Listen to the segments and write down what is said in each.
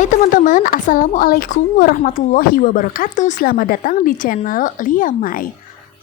Hai teman-teman, Assalamualaikum warahmatullahi wabarakatuh. Selamat datang di channel Lia Mai.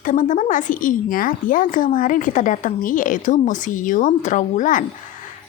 Teman-teman masih ingat yang kemarin kita datangi, yaitu Museum Trowulan.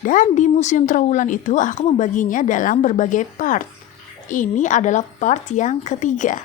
Dan di Museum Trowulan itu aku membaginya dalam berbagai part. Ini adalah part yang ketiga.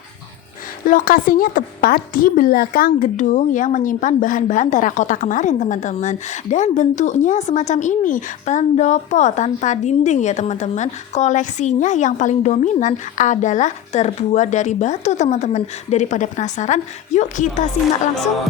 Lokasinya tepat di belakang gedung yang menyimpan bahan-bahan terakota kemarin teman-teman. Dan bentuknya semacam ini, pendopo tanpa dinding ya teman-teman. Koleksinya yang paling dominan adalah terbuat dari batu teman-teman. Daripada penasaran, yuk kita simak langsung.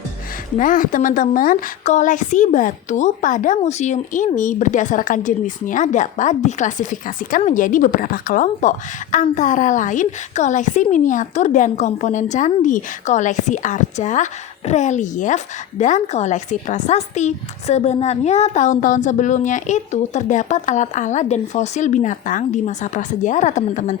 Nah teman-teman, koleksi batu pada museum ini berdasarkan jenisnya dapat diklasifikasikan menjadi beberapa kelompok. Antara lain koleksi miniatur dan komponen candi, koleksi arca, relief, dan koleksi prasasti. Sebenarnya tahun-tahun sebelumnya itu terdapat alat-alat dan fosil binatang di masa prasejarah teman-teman.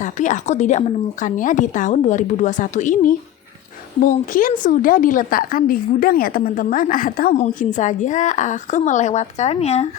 Tapi aku tidak menemukannya di tahun 2021 ini. Mungkin sudah diletakkan di gudang ya teman-teman, atau mungkin saja aku melewatkannya.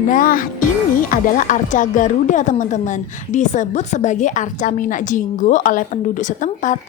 Nah, ini adalah arca Garuda teman-teman. Disebut sebagai arca Minak Jinggo oleh penduduk setempat.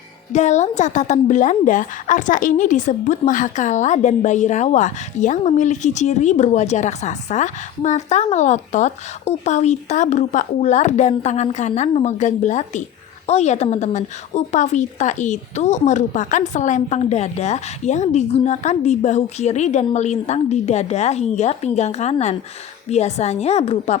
Dalam catatan Belanda, arca ini disebut Mahakala dan Bhairawa yang memiliki ciri berwajah raksasa, mata melotot, upawita berupa ular dan tangan kanan memegang belati. Oh ya teman-teman, upawita itu merupakan selempang dada yang digunakan di bahu kiri dan melintang di dada hingga pinggang kanan. Biasanya berupa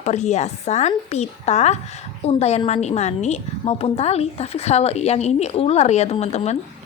perhiasan, pita, untayan manik-manik maupun tali. Tapi kalau yang ini ular ya teman-teman.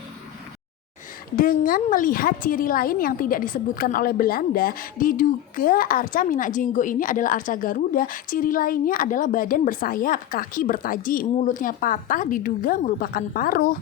Dengan melihat ciri lain yang tidak disebutkan oleh Belanda, diduga arca Minak Jinggo ini adalah arca Garuda. Ciri lainnya adalah badan bersayap, kaki bertaji, mulutnya patah, diduga merupakan paruh.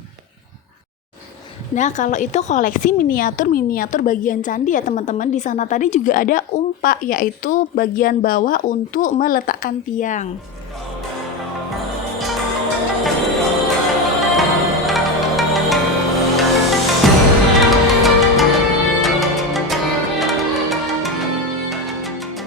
Nah, kalau itu koleksi miniatur bagian candi ya teman-teman. Di sana tadi juga ada umpak, yaitu bagian bawah untuk meletakkan tiang.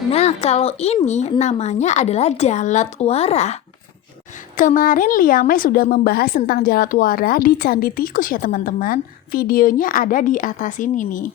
Nah, kalau ini namanya adalah Jaladwara. Kemarin Lia Mai sudah membahas tentang Jaladwara di Candi Tikus ya teman-teman. Videonya ada di atas ini nih.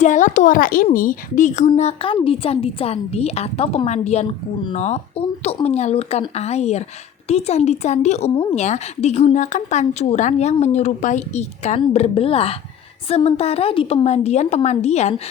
Jaladwara ini digunakan di candi-candi atau pemandian kuno untuk menyalurkan air. Di candi-candi umumnya digunakan pancuran yang menyerupai ikan berbelah. Sementara di pemandian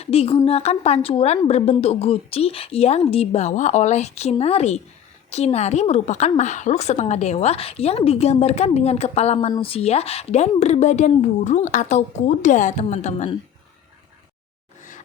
digunakan pancuran berbentuk guci yang dibawa oleh kinari. Kinari merupakan makhluk setengah dewa yang digambarkan dengan kepala manusia dan berbadan burung atau kuda, teman-teman.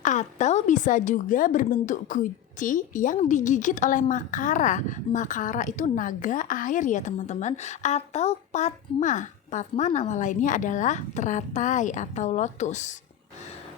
Atau bisa juga berbentuk guci yang digigit oleh makara. Makara itu naga air ya teman-teman. Atau Padma. Padma nama lainnya adalah teratai atau lotus.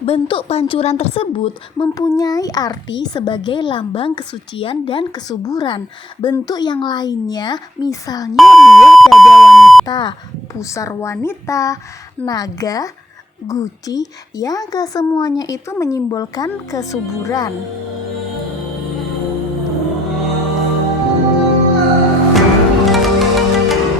Bentuk pancuran tersebut mempunyai arti sebagai lambang kesucian dan kesuburan. Bentuk yang lainnya misalnya buah dada wanita, pusar wanita, naga, guci, yang kesemuanya itu menyimbolkan kesuburan.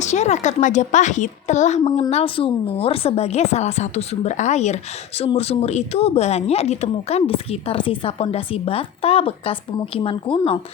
Masyarakat Majapahit telah mengenal sumur sebagai salah satu sumber air. Sumur-sumur itu banyak ditemukan di sekitar sisa pondasi bata bekas pemukiman kuno.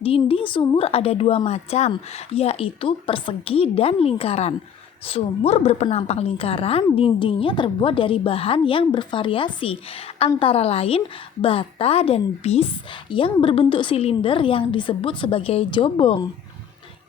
Dinding sumur ada dua macam, yaitu persegi dan lingkaran. Sumur berpenampang lingkaran, dindingnya terbuat dari bahan yang bervariasi, antara lain bata dan bis yang berbentuk silinder yang disebut sebagai jobong.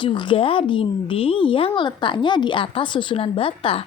Juga dinding yang letaknya di atas susunan bata.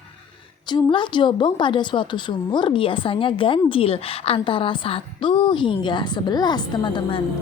Jumlah jobong pada suatu sumur biasanya ganjil antara 1 hingga 11 teman-teman.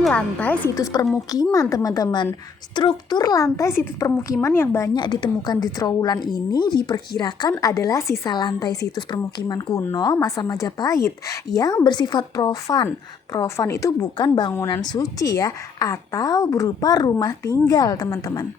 lantai situs permukiman, teman-teman. Struktur lantai situs permukiman yang banyak ditemukan di Trowulan ini diperkirakan adalah sisa lantai situs permukiman kuno masa Majapahit yang bersifat profan. Profan itu bukan bangunan suci ya, atau berupa rumah tinggal, teman-teman.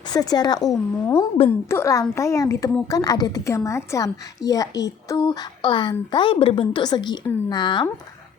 Secara umum, bentuk lantai yang ditemukan ada 3 macam, yaitu lantai berbentuk segi 6,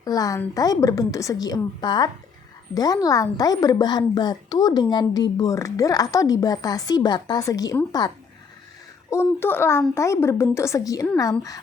lantai berbentuk segi 4, dan lantai berbahan batu dengan diborder atau dibatasi bata segi 4. Untuk lantai berbentuk segi 6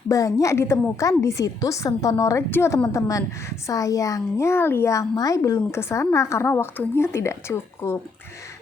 banyak ditemukan di situs Sentonorejo, teman-teman. Sayangnya Liamai belum ke sana karena waktunya tidak cukup.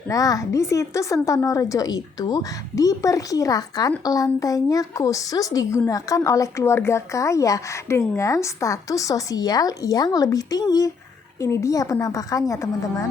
Nah, di situs Sentonorejo itu diperkirakan lantainya khusus digunakan oleh keluarga kaya dengan status sosial yang lebih tinggi. Ini dia penampakannya, teman-teman.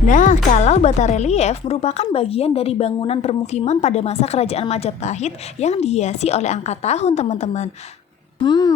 Nah, kalau bata relief merupakan bagian dari bangunan permukiman pada masa Kerajaan Majapahit yang dihiasi oleh angka tahun, teman-teman.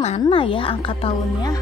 Mana ya angka tahunnya?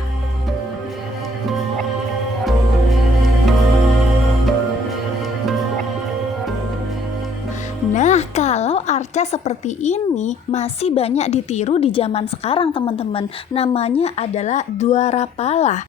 Nah, kalau arca seperti ini masih banyak ditiru di zaman sekarang, teman-teman. Namanya adalah Dwarapala.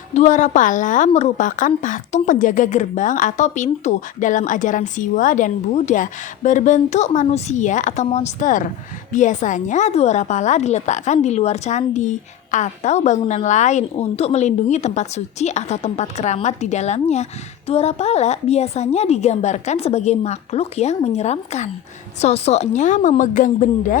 Dwarapala merupakan patung penjaga gerbang atau pintu dalam ajaran Siwa dan Buddha, berbentuk manusia atau monster. Biasanya Dwarapala diletakkan di luar candi atau bangunan lain untuk melindungi tempat suci atau tempat keramat di dalamnya. Dwarapala biasanya digambarkan sebagai makhluk yang menyeramkan. Sosoknya memegang benda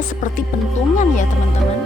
seperti pentungan ya, teman-teman.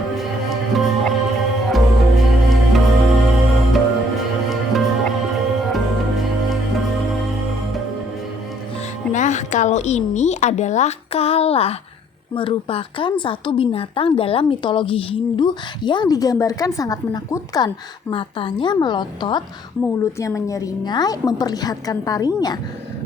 Nah, kalau ini adalah Kala, merupakan satu binatang dalam mitologi Hindu yang digambarkan sangat menakutkan. Matanya melotot, mulutnya menyeringai, memperlihatkan taringnya.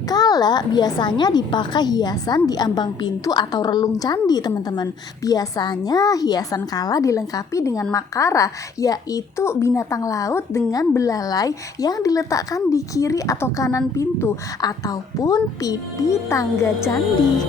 Kala biasanya dipakai hiasan di ambang pintu atau relung candi, teman-teman. Biasanya hiasan kala dilengkapi dengan makara, yaitu binatang laut dengan belalai yang diletakkan di kiri atau kanan pintu ataupun pipi tangga candi.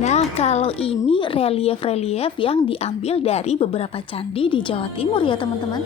Nah, kalau ini relief-relief yang diambil dari beberapa candi di Jawa Timur ya, teman-teman.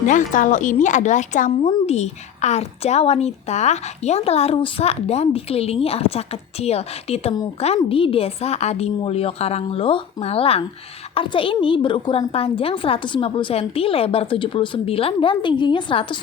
Nah, kalau ini adalah Camundi, arca wanita yang telah rusak dan dikelilingi arca kecil, ditemukan di Desa Adimulyo Karangloh, Malang. Arca ini berukuran panjang 150 cm, lebar 79 dan tingginya 124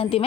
cm.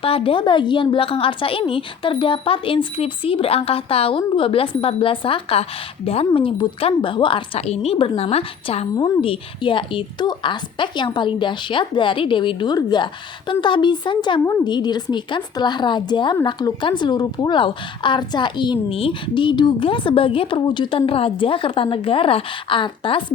Pada bagian belakang arca ini terdapat inskripsi berangka tahun 1214 Saka dan menyebutkan bahwa arca ini bernama Camundi, yaitu aspek yang paling dahsyat dari Dewi Durga. Pentahbisan Camundi diresmikan setelah raja menaklukkan seluruh pulau. Arca ini diduga sebagai perwujudan Raja Kertanegara atas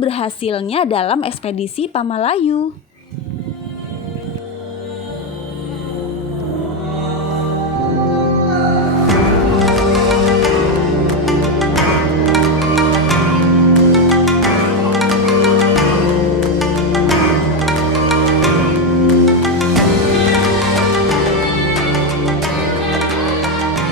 berhasilnya dalam ekspedisi Pamalayu.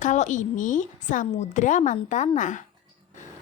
Kalau ini Samudra Mantana,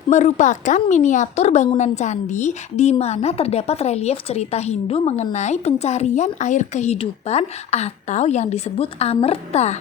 merupakan miniatur bangunan candi di mana terdapat relief cerita Hindu mengenai pencarian air kehidupan atau yang disebut amerta.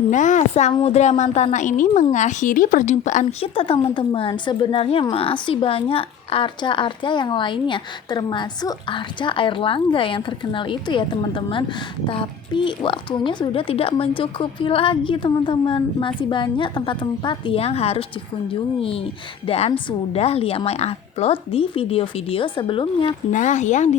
Nah, Samudra Mantana ini mengakhiri perjumpaan kita, teman-teman. Sebenarnya masih banyak arca-arca yang lainnya, termasuk arca air langga yang terkenal itu ya, teman-teman. Tapi waktunya sudah tidak mencukupi lagi, teman-teman. Masih banyak tempat-tempat yang harus dikunjungi dan sudah Liamai upload di video-video sebelumnya. Nah, yang di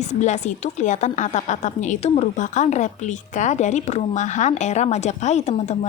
sebelah situ kelihatan atap-atapnya itu merupakan replika dari perumahan era Majapahit, teman-teman.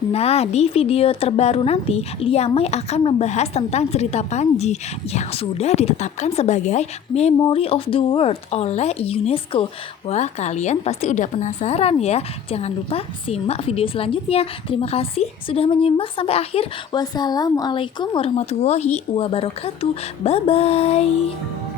Nah, di video terbaru nanti, Liamai akan membahas tentang cerita Panji yang sudah ditetapkan sebagai Memory of the World oleh UNESCO. Wah, kalian pasti udah penasaran ya? Jangan lupa simak video selanjutnya. Terima kasih sudah menyimak sampai akhir. Wassalamualaikum warahmatullahi wabarakatuh. Bye-bye.